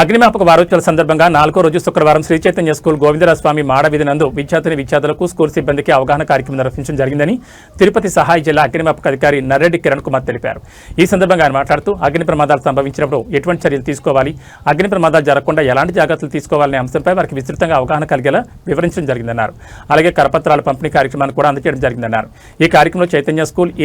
అగ్నిమాపక వారోత్సవాల సందర్భంగా 4వ రోజు శుక్రవారం శ్రీ చైతన్య స్కూల్ గోవిందరాజస్వామి మాడవీధి నందు విద్యార్థులకు స్కూల్ సిబ్బందికి అవగాహన కార్యక్రమం నిర్వహించడం జరిగిందని తిరుపతి సహాయ జిల్లా అగ్నిమాపక అధికారి నర్రెడ్డి కిరణ్ కుమార్ తెలిపారు. ఈ సందర్భంగా ఆయన మాట్లాడుతూ అగ్ని ప్రమాదాలు సంభవించినప్పుడు ఎటువంటి చర్యలు తీసుకోవాలి, అగ్ని ప్రమాదాలు జరగకుండా ఎలాంటి జాగ్రత్తలు తీసుకోవాలనే అంశంపై వారికి విస్తృతంగా అవగాహన కలిగేలా వివరించడం జరిగిందన్నారు. అలాగే కరపత్రాల పంపిణీ కార్యక్రమాన్ని కూడా అందజేయడం జరిగిందన్నారు. ఈ కార్యక్రమంలో Chaitanya school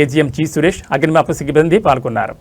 AGM G Suresh, అగ్నిమాపక సిబ్బంది పాల్గొన్నారు.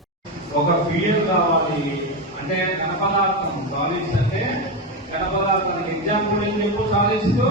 ఎగ్జాంపుల్ ఏం చెప్పు సాధిస్తూ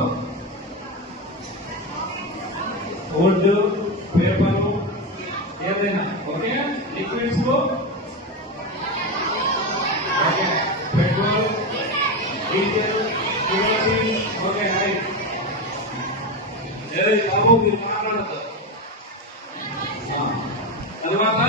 వుడ్ పేపరు ఏదైనా okay liquids okay petrol diesel kerosene okay right ఏది బాబు మీరు మాట్లాడదు తర్వాత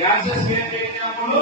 గ్యాసెస్ ఏంటి ఎగ్జాంపుల్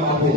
బాబు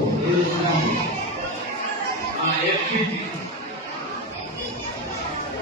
ఎల్పిజి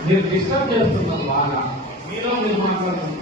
మీరు డిస్టర్బ్ చేస్తున్నారు బాగా మీరు మాట్లాడుతున్నారు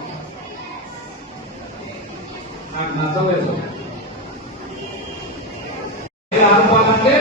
నాకు నచ్చలేదు. ఆడుకోవాలంటే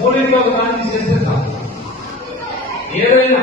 మూడింటిలో ఒక దాన్ని చేసేస్తాం. ఏదైనా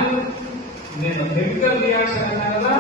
నేను కెమికల్ రియాక్షన్ అయినా కదా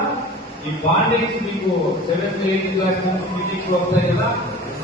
ఈ బాండింగ్ మీకు 7th 8th క్లాస్ ఫిజిక్స్ వస్తాయి కదా,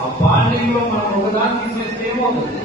ఆ బాండింగ్ లో మనం ఒకదాన్ని తీసేస్తే ఏమవుతుంది,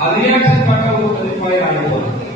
ఆ రియాక్షన్ పట్టకపోతుంది, ఫైర్ ఆగిపోతుంది.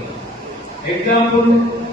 ఎగ్జాంపుల్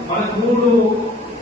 మనకు 3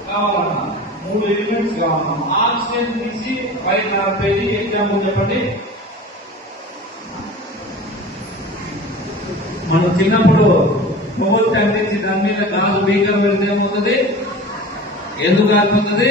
కావాలన్నా 3 ఎలిమెంట్స్ కావాలన్నా ఆక్సిజన్ తీసి ఫైర్ ఆపేది. ఎగ్జాంపుల్ చెప్పండి. మనం చిన్నప్పుడు పొగలు తగ్గించి దాని మీద గాజు బీకర్ పెడితే ఏమవుతుంది, ఎందుకు కాలిపోతుంది,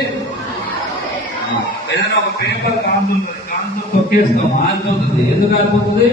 ఏదైనా ఒక పేపర్ కాంతో తొక్కేస్తాం ఆగిపోతుంది. ఎందుకు ఆగిపోతుంది,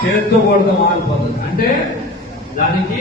చేతితో కొడతాం ఆగిపోతుంది. అంటే దానికి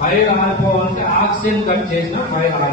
ఫైర్ ఆగిపోవాలంటే ఆక్సిజన్ కట్ చేసిన ఫైర్ ఆగిపోతుంది.